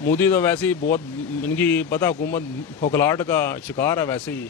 مودی تو ویسے ہی بہت ان کی پتہ حکومت کھوکھلاہٹ کا شکار ہے ویسے ہی.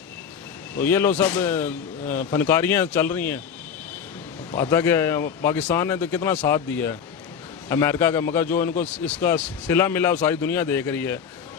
تو یہ لوگ سب فنکاریاں چل رہی ہیں. پتہ کہ پاکستان نے تو کتنا ساتھ دیا ہے امریکہ کا، مگر جو ان کو اس کا صلہ ملا وہ ساری دنیا دیکھ رہی ہے.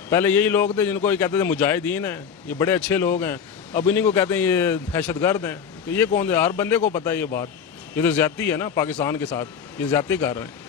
پہلے یہی لوگ تھے جن کو یہ کہتے تھے مجاہدین ہیں، یہ بڑے اچھے لوگ ہیں، اب انہیں کو کہتے ہیں یہ دہشت گرد ہیں. تو یہ کون ہے؟ ہر بندے کو پتہ ہے یہ بات. یہ تو زیادتی ہے نا پاکستان کے ساتھ، یہ زیادتی کر رہے ہیں.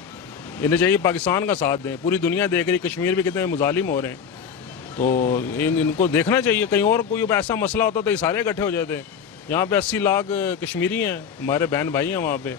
انہیں چاہیے پاکستان کا ساتھ دیں. پوری دنیا دیکھ رہی، کشمیر بھی کتنے مظالم ہو رہے ہیں. تو ان کو دیکھنا چاہیے. کہیں اور کوئی ایسا مسئلہ ہوتا تو یہ سارے اکٹھے ہو جاتے. یہاں پہ 80 لاکھ کشمیری ہیں، ہمارے بہن بھائی ہیں وہاں پہ.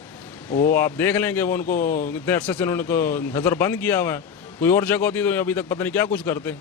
وہ آپ دیکھ لیں کہ وہ ان کو اتنے عرصے سے انہوں کو نظر بند کیا ہوا ہے. کوئی اور جگہ ہوتی تو ابھی تک پتہ نہیں کیا کچھ کرتے.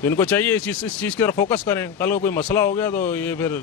تو ان کو چاہیے اس چیز کی طرف فوکس کریں. کل کو کوئی مسئلہ ہو گیا تو یہ پھر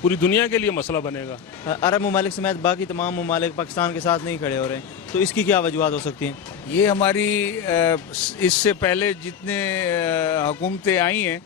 پوری دنیا کے لیے مسئلہ بنے گا. عرب ممالک سمیت باقی تمام ممالک پاکستان کے ساتھ نہیں کھڑے ہو رہے ہیں، تو اس کی کیا وجوہات ہو سکتی ہیں؟ یہ ہماری اس سے پہلے جتنے حکومتیں آئی ہیں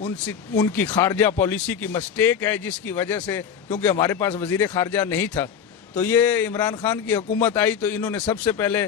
ان کی خارجہ پالیسی کی مسٹیک ہے، جس کی وجہ سے، کیونکہ ہمارے پاس وزیر خارجہ نہیں تھا تو یہ عمران خان کی حکومت آئی تو انہوں نے سب سے پہلے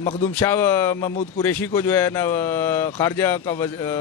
مخدوم شاہ محمود قریشی کو جو ہے نا خارجہ کا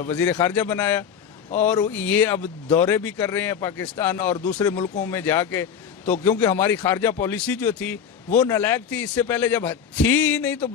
وزیر خارجہ بنایا. اور یہ اب دورے بھی کر رہے ہیں پاکستان اور دوسرے ملکوں میں جا کے. تو کیونکہ ہماری خارجہ پالیسی جو تھی وہ نالائق تھی. اس سے پہلے جب تھی ہی نہیں تو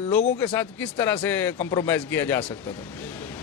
لوگوں کے ساتھ کس طرح سے کمپرومائز کیا جا سکتا تھا.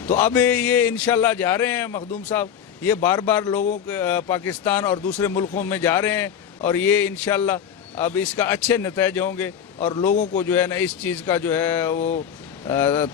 تو اب یہ انشاءاللہ جا رہے ہیں مخدوم صاحب، یہ بار بار لوگوں کے پاکستان اور دوسرے ملکوں میں جا رہے ہیں اور یہ انشاءاللہ اب اس کا اچھے نتائج ہوں گے اور لوگوں کو جو ہے نا اس چیز کا جو ہے وہ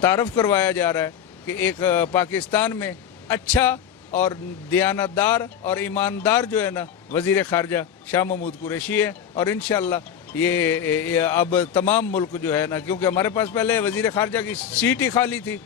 تعارف کروایا جا رہا ہے کہ ایک پاکستان میں اچھا اور دیانتدار اور ایماندار جو ہے نا وزیر خارجہ شاہ محمود قریشی ہے. اور انشاءاللہ یہ اب تمام ملک جو ہے نا، کیونکہ ہمارے پاس پہلے وزیر خارجہ کی سیٹ ہی خالی تھی.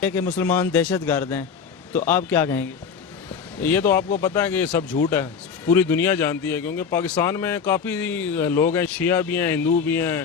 کہ مسلمان دہشت گرد ہیں، تو آپ کیا کہیں گے؟ یہ تو آپ کو پتہ ہے کہ یہ سب جھوٹ ہے. پوری دنیا جانتی ہے، کیونکہ پاکستان میں کافی لوگ ہیں، شیعہ بھی ہیں، ہندو بھی ہیں،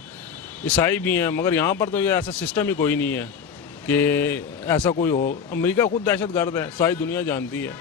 عیسائی بھی ہیں، مگر یہاں پر تو یہ ایسا سسٹم ہی کوئی نہیں ہے کہ ایسا کوئی ہو. امریکہ خود دہشت گرد ہے، ساری دنیا جانتی ہے.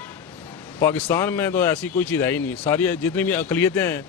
پاکستان میں تو ایسی کوئی چیز ہے ہی نہیں. ساری جتنی بھی اقلیتیں ہیں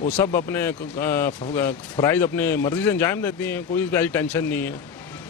وہ سب اپنے فرائض اپنے مرضی سے انجام دیتی ہیں. کوئی ایسی ٹینشن نہیں ہے.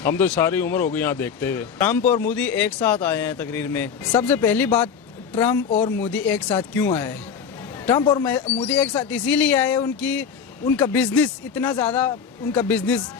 ہم تو ساری عمر ہو گئی یہاں دیکھتے ہوئے. ٹرمپ اور مودی ایک ساتھ آئے ہیں تقریر میں. سب سے پہلی بات، ٹرمپ اور مودی ایک ساتھ کیوں آئے؟ ٹرمپ اور مودی ایک ساتھ اسی لیے آئے، ان کا بزنس اتنا زیادہ، ان کا بزنس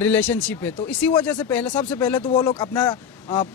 ریلیشن شپ ہے. تو اسی وجہ سے سب سے پہلے تو وہ لوگ اپنا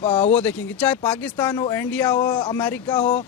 وہ دیکھیں گے، چاہے پاکستان ہو، انڈیا ہو، امریکہ ہو،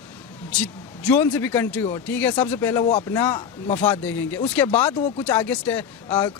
جون سے بھی کنٹری ہو، ٹھیک ہے. سب سے پہلے وہ اپنا مفاد دیکھیں گے، اس کے بعد وہ کچھ آگے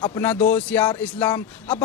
اپنا دوست یار اسلام. اب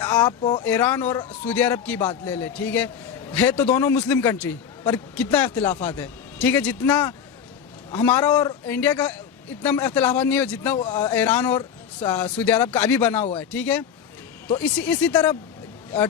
آپ ایران اور سعودی عرب کی بات لے لیں، ٹھیک ہے تو دونوں مسلم کنٹری، پر کتنا اختلافات ہے، ٹھیک ہے. جتنا ہمارا اور انڈیا کا اتنا اختلافات نہیں ہو جتنا ایران اور سعودی عرب کا ابھی بنا ہوا ہے، ٹھیک ہے. تو اسی طرح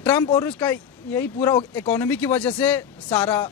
ٹرمپ اور اس کا یہی پورا اکانومی کی وجہ سے سارا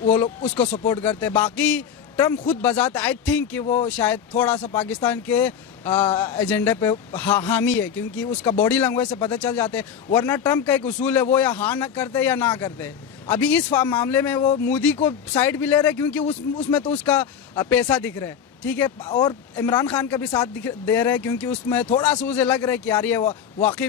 وہ لوگ اس کو سپورٹ کرتے ہیں. باقی ٹرمپ خود بذات آئی تھنک کہ وہ شاید تھوڑا سا پاکستان کے ایجنڈے پہ حامی ہے، کیونکہ اس کا باڈی لینگویج سے پتہ چل جاتے ہیں. ورنہ ٹرمپ کا ایک اصول ہے، وہ یا ہاں نہ کرتے یا نہ کرتے. ابھی اس معاملے میں وہ مودی کو سائڈ بھی لے رہے کیونکہ اس میں تو اس کا پیسہ دکھ رہا ہے، ٹھیک ہے. اور عمران خان کا بھی ساتھ دے رہے کیونکہ اس میں تھوڑا سا اسے لگ رہا ہے کہ یار یہ واقعی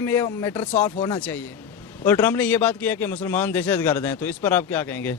میں یہ میٹر سالو ہونا چاہیے. اور ٹرمپ نے یہ بات کیا کہ مسلمان دہشت گرد ہیں، تو اس پر آپ کیا کہیں گے؟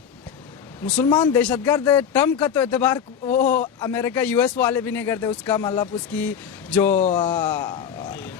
مسلمان دہشت گرد ہے، ٹرمپ کا تو اعتبار وہ امریکہ یو ایس والے بھی نہیں کرتے. اس کا مطلب اس کی جو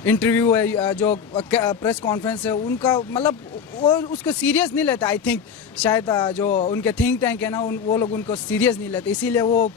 انٹرویو ہے، جو پریس کانفرنس ہے، ان کا مطلب وہ اس کو سیریس نہیں لیتے. آئی تھنک شاید جو ان کے تھنک ٹینک ہے نا، وہ لوگ ان کو سیریس نہیں لیتے. اسی لیے وہ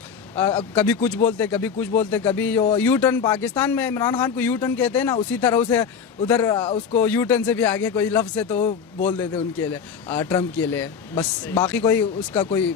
کبھی کچھ بولتے، کبھی جو یو ٹرن، پاکستان میں عمران خان کو یو ٹرن کہتے ہیں نا، اسی طرح اسے ادھر اس کو یو ٹرن سے بھی آگے کوئی لفظ ہے تو وہ بول دیتے ان کے لیے، ٹرمپ کے لیے. بس باقی کوئی اس کا کوئی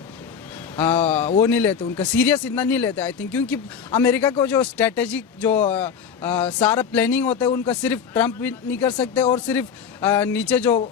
وہ نہیں لیتے، ان کا سیریس اتنا نہیں لیتے. آئی تھنک کیونکہ امریکہ کو جو اسٹریٹجک جو سارا پلاننگ ہوتا ہے ان کا صرف ٹرمپ بھی نہیں کر سکتے، اور صرف نیچے جو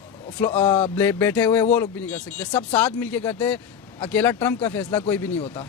بیٹھے ہوئے وہ لوگ بھی نہیں کر سکتے. سب ساتھ مل کے کرتے، اکیلا ٹرمپ کا فیصلہ کوئی بھی نہیں ہوتا.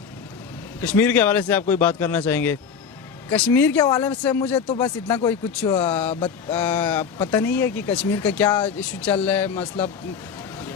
کشمیر کے حوالے سے آپ کوئی بات کرنا چاہیں گے؟ کشمیر کے حوالے سے مجھے تو بس اتنا کوئی کچھ پتہ نہیں ہے کہ کشمیر کا کیا ایشو چل رہا ہے. مسئلہ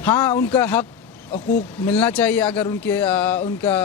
ہاں ان کا حق حقوق ملنا چاہیے، اگر ان کا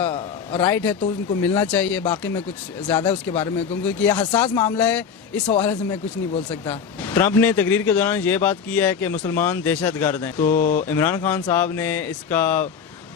رائٹ ہے تو ان کو ملنا چاہیے، باقی میں کچھ زیادہ اس کے بارے میں کیونکہ یہ حساس معاملہ ہے، اس حوالے سے میں کچھ نہیں بول سکتا۔ ٹرمپ نے تقریر کے دوران یہ بات کی ہے کہ مسلمان دہشت گرد ہیں، تو عمران خان صاحب نے اس کا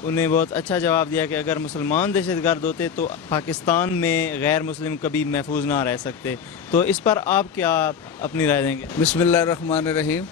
انہیں بہت اچھا جواب دیا کہ اگر مسلمان دہشت گرد ہوتے تو پاکستان میں غیر مسلم کبھی محفوظ نہ رہ سکتے، تو اس پر آپ کیا اپنی رائے دیں گے؟ بسم اللہ الرحمن الرحیم۔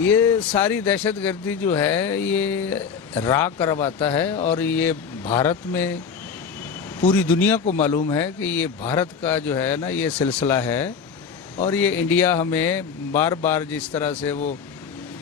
یہ ساری دہشت گردی جو ہے یہ را کرواتا ہے، اور یہ بھارت میں پوری دنیا کو معلوم ہے کہ یہ بھارت کا جو ہے نا یہ سلسلہ ہے، اور یہ انڈیا ہمیں بار بار جس طرح سے وہ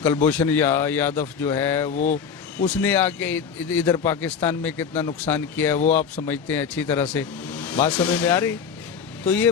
کلبھوشن یادو جو ہے وہ اس نے آ کے ادھر پاکستان میں کتنا نقصان کیا ہے وہ آپ سمجھتے ہیں اچھی طرح سے، بات سمجھ میں آ رہی؟ تو یہ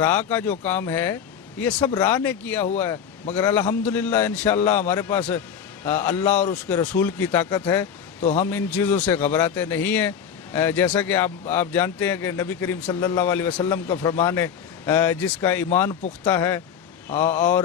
را کا جو کام ہے یہ سب را نے کیا ہوا ہے، مگر الحمدللہ انشاءاللہ ہمارے پاس اللہ اور اس کے رسول کی طاقت ہے، تو ہم ان چیزوں سے گھبراتے نہیں ہیں۔ جیسا کہ آپ جانتے ہیں کہ نبی کریم صلی اللہ علیہ وسلم کا فرمان ہے، جس کا ایمان پختہ ہے اور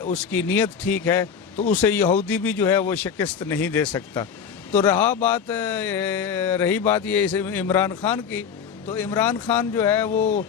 اس کی نیت ٹھیک ہے تو اسے یہودی بھی جو ہے وہ شکست نہیں دے سکتا۔ تو رہی بات یہ عمران خان کی، تو عمران خان جو ہے وہ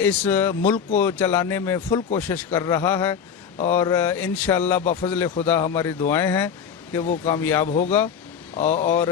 اس ملک کو چلانے میں فل کوشش کر رہا ہے، اور انشاءاللہ بفضل خدا ہماری دعائیں ہیں کہ وہ کامیاب ہوگا۔ اور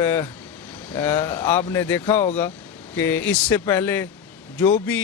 آپ نے دیکھا ہوگا کہ اس سے پہلے جو بھی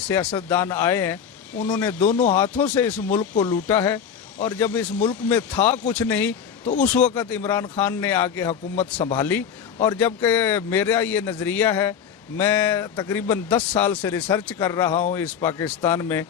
سیاستدان آئے ہیں انہوں نے دونوں ہاتھوں سے اس ملک کو لوٹا ہے، اور جب اس ملک میں تھا کچھ نہیں تو اس وقت عمران خان نے آ کے حکومت سنبھالی۔ اور جب کہ میرا یہ نظریہ ہے، میں تقریباً 10 سال سے ریسرچ کر رہا ہوں اس پاکستان میں،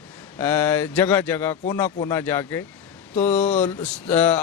جگہ جگہ کونا کونا جا کے، تو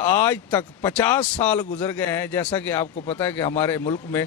آج تک 50 سال گزر گئے ہیں۔ جیسا کہ آپ کو پتہ ہے کہ ہمارے ملک میں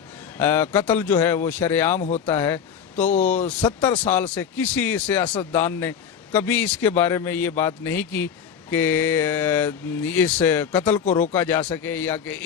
قتل جو ہے وہ شرع عام ہوتا ہے، تو 70 سال سے کسی سیاستدان نے کبھی اس کے بارے میں یہ بات نہیں کی کہ اس قتل کو روکا جا سکے، یا کہ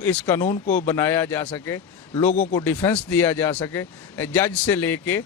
اس قانون کو بنایا جا سکے، لوگوں کو ڈیفنس دیا جا سکے، جج سے لے کے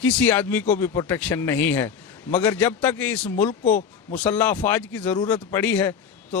کسی آدمی کو بھی پروٹیکشن نہیں ہے۔ مگر جب تک اس ملک کو مسلح افواج کی ضرورت پڑی ہے تو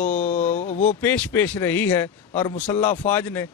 وہ پیش رہی ہے، اور مسلح افواج نے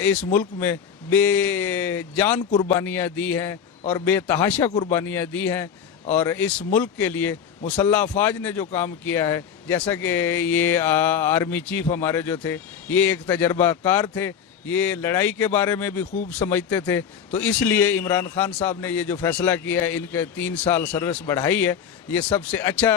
اس ملک میں بے جان قربانیاں دی ہیں اور بے تحاشا قربانیاں دی ہیں، اور اس ملک کے لیے مسلح افواج نے جو کام کیا ہے، جیسا کہ یہ آرمی چیف ہمارے جو تھے یہ ایک تجربہ کار تھے، یہ لڑائی کے بارے میں بھی خوب سمجھتے تھے، تو اس لیے عمران خان صاحب نے یہ جو فیصلہ کیا ہے، ان کے 3 سال سروس بڑھائی ہے، یہ سب سے اچھا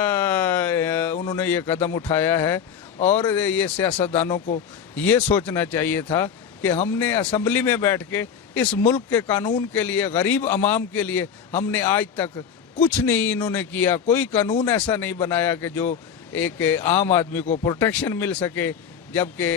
انہوں نے یہ قدم اٹھایا ہے۔ اور یہ سیاستدانوں کو یہ سوچنا چاہیے تھا کہ ہم نے اسمبلی میں بیٹھ کے اس ملک کے قانون کے لیے، غریب عوام کے لیے ہم نے آج تک کچھ نہیں انہوں نے کیا، کوئی قانون ایسا نہیں بنایا کہ جو ایک عام آدمی کو پروٹیکشن مل سکے، جبکہ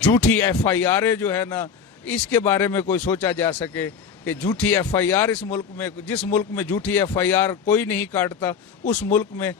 جھوٹی ایف آئی آریں جو ہے نا اس کے بارے میں کوئی سوچا جا سکے کہ جھوٹی ایف آئی آر اس ملک میں، جس ملک میں جھوٹی ایف آئی آر کوئی نہیں کاٹتا اس ملک میں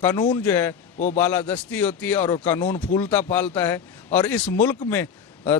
قانون جو ہے وہ بالادستی ہوتی ہے، اور قانون پھولتا پھالتا ہے۔ اور اس ملک میں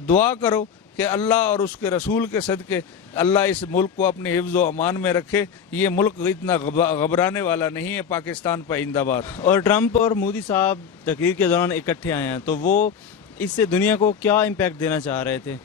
دعا کرو کہ اللہ اور اس کے رسول کے صدقے اللہ اس ملک کو اپنے حفظ و امان میں رکھے، یہ ملک اتنا گھبرانے والا نہیں ہے۔ پاکستان پائندہ باد۔ اور ٹرمپ اور مودی صاحب تقریر کے دوران اکٹھے آئے ہیں، تو وہ اس سے دنیا کو کیا امپیکٹ دینا چاہ رہے تھے؟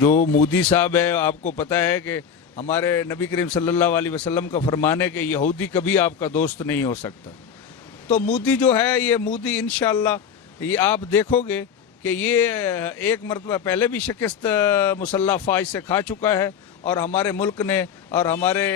جو مودی صاحب ہے، آپ کو پتہ ہے کہ ہمارے نبی کریم صلی اللہ علیہ وسلم کا فرمان ہے کہ یہودی کبھی آپ کا دوست نہیں ہو سکتا، تو مودی جو ہے یہ مودی انشاءاللہ یہ آپ دیکھو گے کہ یہ ایک مرتبہ پہلے بھی شکست مسلح افواج سے کھا چکا ہے، اور ہمارے ملک نے اور ہمارے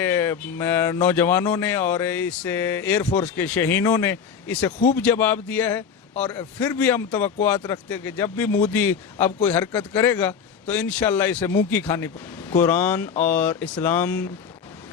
نوجوانوں نے اور اس ایئر فورس کے شہینوں نے اسے خوب جواب دیا ہے، اور پھر بھی ہم توقعات رکھتے ہیں کہ جب بھی مودی اب کوئی حرکت کرے گا تو انشاءاللہ اسے منہ کی کھانی پڑے۔ قرآن اور اسلام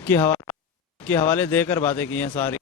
کے حوالے دے کر باتیں کی ہیں ساری،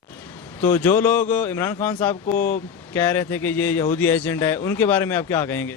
تو جو لوگ عمران خان صاحب کو کہہ رہے تھے کہ یہ یہودی ایجنٹ ہے، ان کے بارے میں آپ کیا کہیں گے؟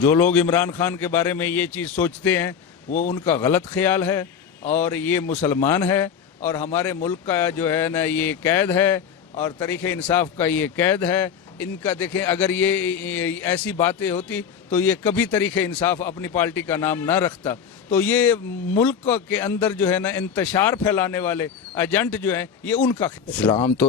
جو لوگ عمران خان کے بارے میں یہ چیز سوچتے ہیں وہ ان کا غلط خیال ہے، اور یہ مسلمان ہے، اور ہمارے ملک کا جو ہے نا یہ قید ہے، اور تاریخ انصاف کا یہ قید ہے، ان کا دیکھیں اگر یہ ایسی باتیں ہوتی تو یہ کبھی طریق انصاف اپنی پارٹی کا نام نہ رکھتا. تو یہ ملک کے اندر جو ہے نا انتشار پھیلانے والے ایجنٹ جو ہیں یہ ان کا. اسلام تو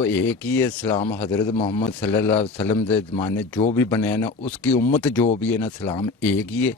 ایک ہی ہے. اسلام حضرت محمد صلی اللہ علیہ وسلم کے زمانے جو بھی بنے ہیں نا اس کی امت جو بھی ہے نا اسلام ایک ہی ہے.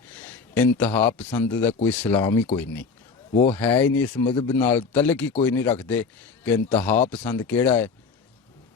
انتہا پسند کا کوئی اسلام ہی کوئی نہیں. وہ ہے ہی نہیں. اس مذہب نال تعلق ہی کوئی نہیں رکھتے کہ انتہا پسند کیڑا ہے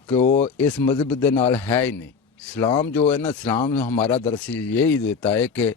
کہ وہ اس مذہب دے نال ہے ہی نہیں. اسلام جو ہے نا اسلام ہمارا درس یہی دیتا ہے کہ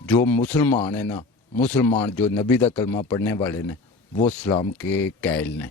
جو مسلمان ہیں نا مسلمان جو نبی دا کلمہ پڑھنے والے نے وہ اسلام کے قائل نے.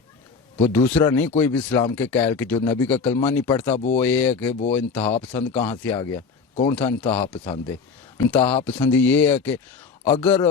وہ دوسرا نہیں کوئی بھی اسلام کے قائل کہ جو نبی کا کلمہ نہیں پڑھتا وہ یہ ہے کہ وہ انتہا پسند کہاں سے آ گیا. کون سا انتہا پسند ہے؟ انتہا پسند یہ ہے کہ اگر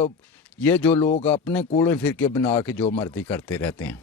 یہ جو لوگ اپنے کوڑے فرقے بنا کے جو مرضی کرتے رہتے ہیں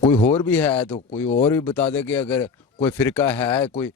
کوئی اور بھی ہے تو کوئی اور بھی بتا دے کہ اگر کوئی فرقہ ہے کوئی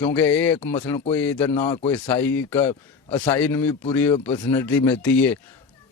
کیونکہ ایک مثلا کوئی ادھر نہ کوئی عیسائی نو بھی پوری پرسنالٹی ملتی ہے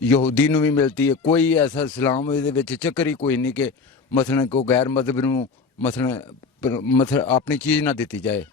یہودی نو بھی ملتی ہے. کوئی ایسا اسلام یہ چکر ہی کوئی نہیں کہ مثلا کوئی غیر مذہب نو مثلا اپنی چیز نہ دیتی جائے.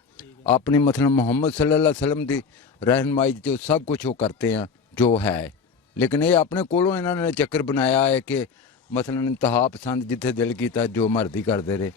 اپنی مثلا محمد صلی اللہ علیہ وسلم دی رہنمائی جو سب کچھ وہ کرتے ہیں جو ہے. لیکن یہ اپنے کولوں انہوں نے چکر بنایا ہے کہ مثلا انتہا پسند جتھے دل کیتا جو مرضی کرتے رہے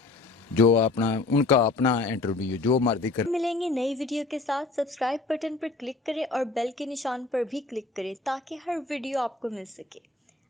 جو اپنا ان کا اپنا انٹرویو جو مرضی کر. ملیں گے نئی ویڈیو کے ساتھ. سبسکرائب بٹن پر کلک کریں اور بیل کے نشان پر بھی کلک کریں تاکہ ہر ویڈیو آپ کو مل سکے.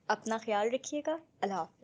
اپنا خیال رکھیے گا. اللہ حافظ.